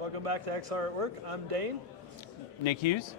Welcome back to XR at Work. I'm Dane. Nick Hughes.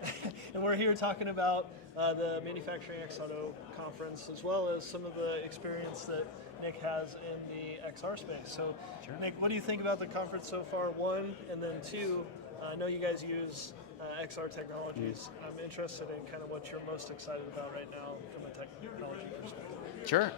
And we're here talking about the Manufacturing X Auto Conference, as well as some of the experience that Nick has in the XR space. So, Sure. Nick, what do you think about the conference so far, one? And then two, I know you guys use XR technologies. I'm interested in kind of what you're most excited about right now from a technology perspective. Sure.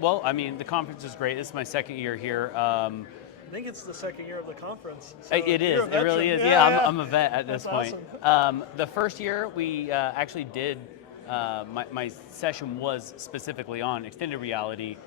Well, I mean, the conference is great. This is my second year here. I think it's the second year of the conference. So It is. you're a It really veteran. is. Yeah, I'm a vet at this That's point. awesome. The first year we actually did. My session was specifically on extended reality,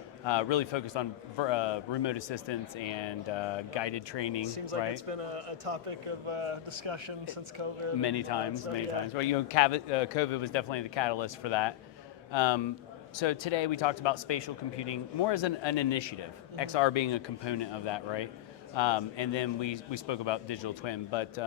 really focused on remote assistance and guided training. Seems like right? it's been a topic of discussion since COVID. Many times. So, Well, COVID was definitely the catalyst for that. So today we talked about spatial computing more as an initiative, XR being a component of that, right? And then we spoke about digital twin. But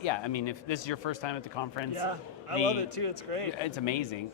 yeah, I mean, if this is your first time at the conference, Yeah, I love it too. It's great. It's amazing.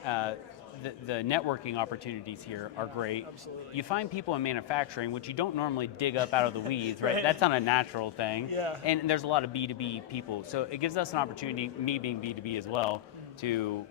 The networking opportunities here are great. Absolutely. You find people in manufacturing, which you don't normally dig up out of the weeds, right? Right. That's not a natural thing. Yeah. And there's a lot of B2B people. So it gives us an opportunity, me being B2B as well, to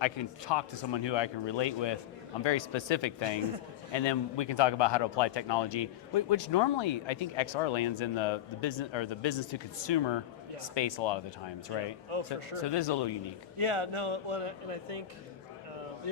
I can talk to someone who I can relate with on very specific things, and then we can talk about how to apply technology, which normally I think XR lands in the business or the business to consumer space a lot of the times, right? Oh, so, for sure. So this is a little unique. Yeah, no, well, and I think,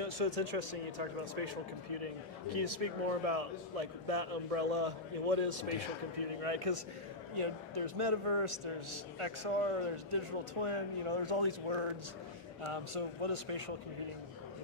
so it's interesting you talked about spatial computing. Can you speak more about like that umbrella? What is spatial computing, right? Because there's metaverse, there's XR, there's digital twin. There's all these words. So what does spatial computing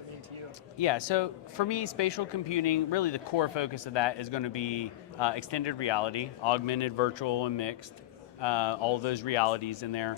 mean to you? Yeah, so for me, spatial computing, really the core focus of that is going to be extended reality, augmented, virtual, and mixed. All of those realities in there.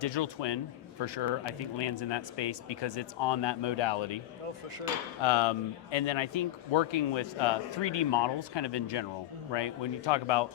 Digital twin, for sure, I think lands in that space because it's on that modality. Oh, for sure. And then I think working with 3D models kind of in general, right? When you talk about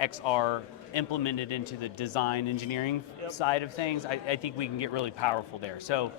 XR implemented into the design engineering side of things, I think we can get really powerful there. So,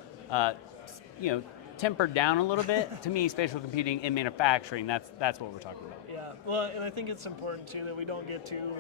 tempered down a little bit, to me, spatial computing in manufacturing, that's what we're talking about. Yeah, well, and I think it's important too that we don't get too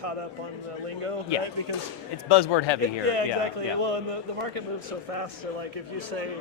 caught up on the lingo, Yeah. right? Because It's buzzword heavy here. Yeah, exactly. Yeah. Well, and the market moves so fast. So, like, if you say,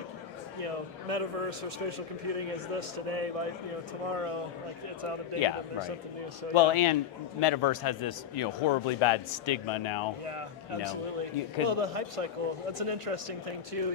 metaverse or spatial computing is this today, by tomorrow, like it's out of date. Yeah, and there's right. something new. So, Well, and metaverse has this horribly bad stigma now. yeah, you know, absolutely. 'cause- Well, the hype cycle, that's an interesting thing too.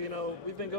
We've been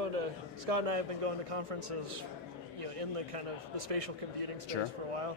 Scott and I have been going to conferences, in the kind of the spatial computing space Sure. for a while.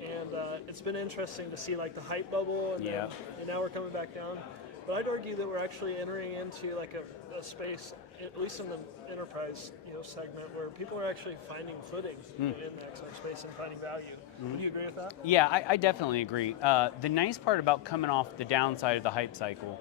And it's been interesting to see like the hype bubble, and, Yeah. and now we're coming back down. But I'd argue that we're actually entering into like a space, at least in the enterprise segment, where people are actually finding footing in the XR space and finding value. Would you agree with that? Yeah, I definitely agree. The nice part about coming off the downside of the hype cycle,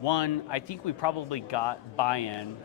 one, I think we probably got buy-in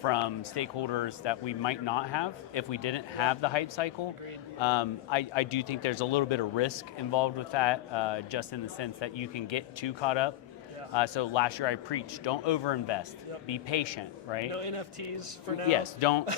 from stakeholders that we might not have if we didn't have the hype cycle. Agreed. I do think there's a little bit of risk involved with that, just in the sense that you can get too caught up. So last year I preached, don't overinvest, be patient, right? No NFTs for now. Yes, don't.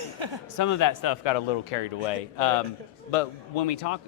Some of that stuff got a little carried away. But when we talk,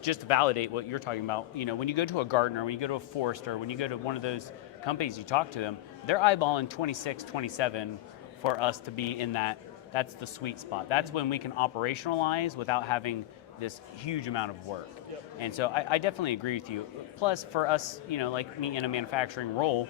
just to validate what you're talking about, when you go to a Gartner, when you go to a Forrester, when you go to one of those companies, you talk to them, they're eyeballing 26, 27 for us to be in that. That's the sweet spot. That's when we can operationalize without having this huge amount of work. Yep. And so I definitely agree with you. Plus, for us, like me in a manufacturing role,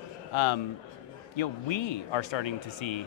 we are starting to see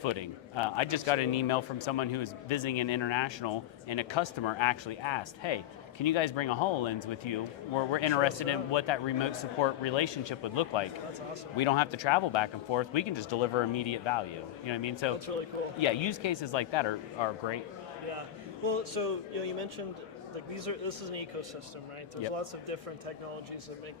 footing. I just got an email from someone who was visiting an international, and a customer actually asked, hey, can you guys bring a HoloLens with you? We're interested in what that remote support relationship would look like. That's awesome. We don't have to travel back and forth. We can just deliver immediate value. You know what I mean? So That's really cool. yeah, use cases like that are great. Yeah. Well, so you mentioned like this is an ecosystem, right? There's Yep. lots of different technologies that make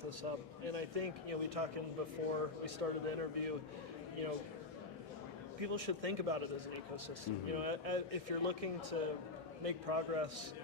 this up, and I think we talking before we started the interview. People should think about it as an ecosystem. If you're looking to make progress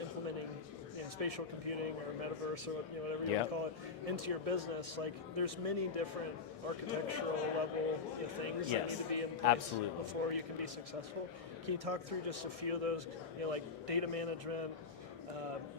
implementing spatial computing or metaverse or whatever you want to call it into your business, like there's many different architectural level things that need to be in place before you can be successful. Can you talk through just a few of those, like data management,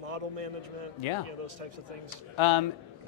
model management, those types of things?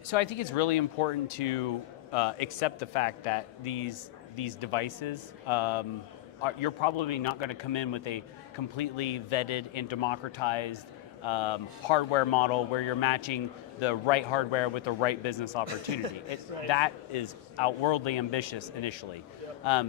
So I think it's really important to accept the fact that these devices, you're probably not going to come in with a completely vetted and democratized hardware model where you're matching the right hardware with the right business opportunity. Right. That is outworldly ambitious initially.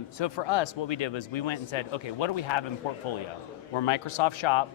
So for us, what we did was we went and said, okay, what do we have in portfolio? We're Microsoft Shop.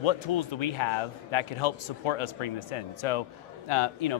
What tools do we have that could help support us bring this in? So,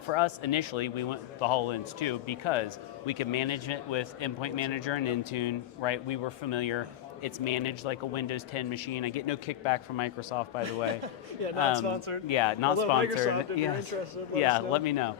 for us initially, we went with the HoloLens 2 because we could manage it with Endpoint Manager and Intune, right? We were familiar. It's managed like a Windows 10 machine. I get no kickback from Microsoft, by the way. Yeah, not sponsored. Yeah, not Although sponsored. Microsoft, if you're interested, let me know.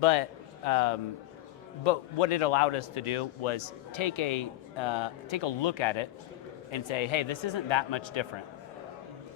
But what it allowed us to do was take a look at it and say, hey, this isn't that much different.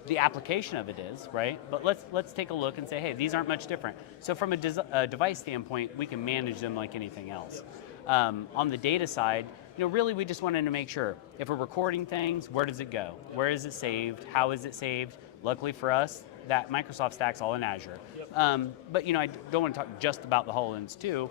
The application of it is, right? But let's take a look and say, hey, these aren't much different. So from a device standpoint, we can manage them like anything else. On the data side, really we just wanted to make sure if we're recording things, where does it go? Where is it saved? How is it saved? Luckily for us, that Microsoft stack's all in Azure. But I don't want to talk just about the HoloLens 2.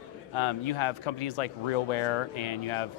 You have companies like RealWear, and you have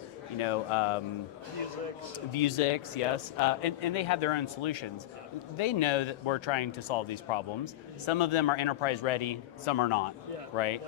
Vuzix, yes, and they have their own solutions. They know that we're trying to solve these problems. Some of them are enterprise ready, some are not, right?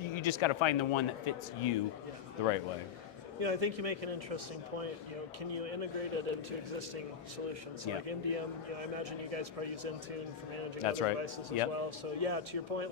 You just got to find the one that fits you the right way. I think you make an interesting point. Can you integrate it into existing solutions? So like MDM, I imagine you guys probably use Intune for managing other devices as well. So to your point,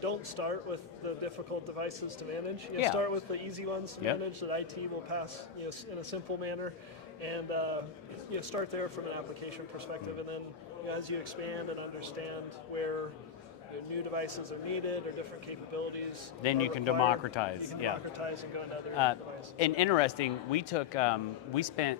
don't start with the difficult devices to manage. Start with the easy ones to manage that IT will pass in a simple manner, and start there from an application perspective, and then as you expand and understand where new devices are needed or different capabilities, then you can democratize. You can democratize and go into other devices. And interesting, we spent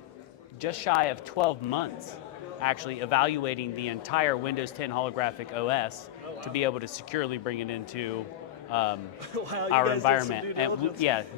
just shy of 12 months actually evaluating the entire Windows 10 holographic OS to be able to securely bring it into our environment.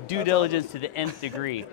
Due diligence to the nth degree.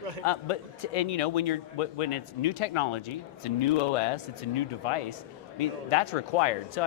When it's new technology, it's a new OS, it's a new device. That's required. So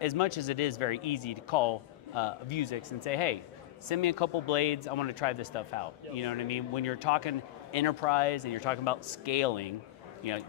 as much as it is very easy to call Vuzix and say, hey, send me a couple blades, I want to try this stuff out. You know what I mean? When you're talking enterprise and you're talking about scaling,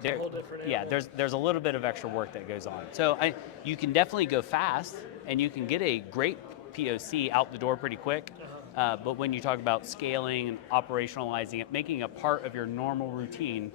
there's a little bit of extra work that goes on. So you can definitely go fast, and you can get a great POC out the door pretty quick. But when you talk about scaling and operationalizing it, making it a part of your normal routine,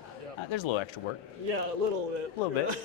there's a little extra work. Yeah, a little bit.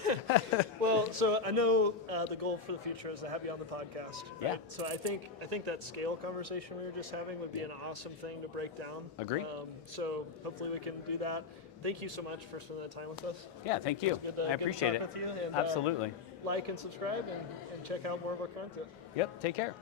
Well, so I know the goal for the future is to have you on the podcast. Right? Yeah. So I think that scale conversation we were just having would be an awesome thing to break down. Agree. So hopefully we can do that. Thank you so much for spending the time with us. Yeah, thank you. I appreciate it. With you, and, absolutely. Like and subscribe and check out more of our content. Yep, take care.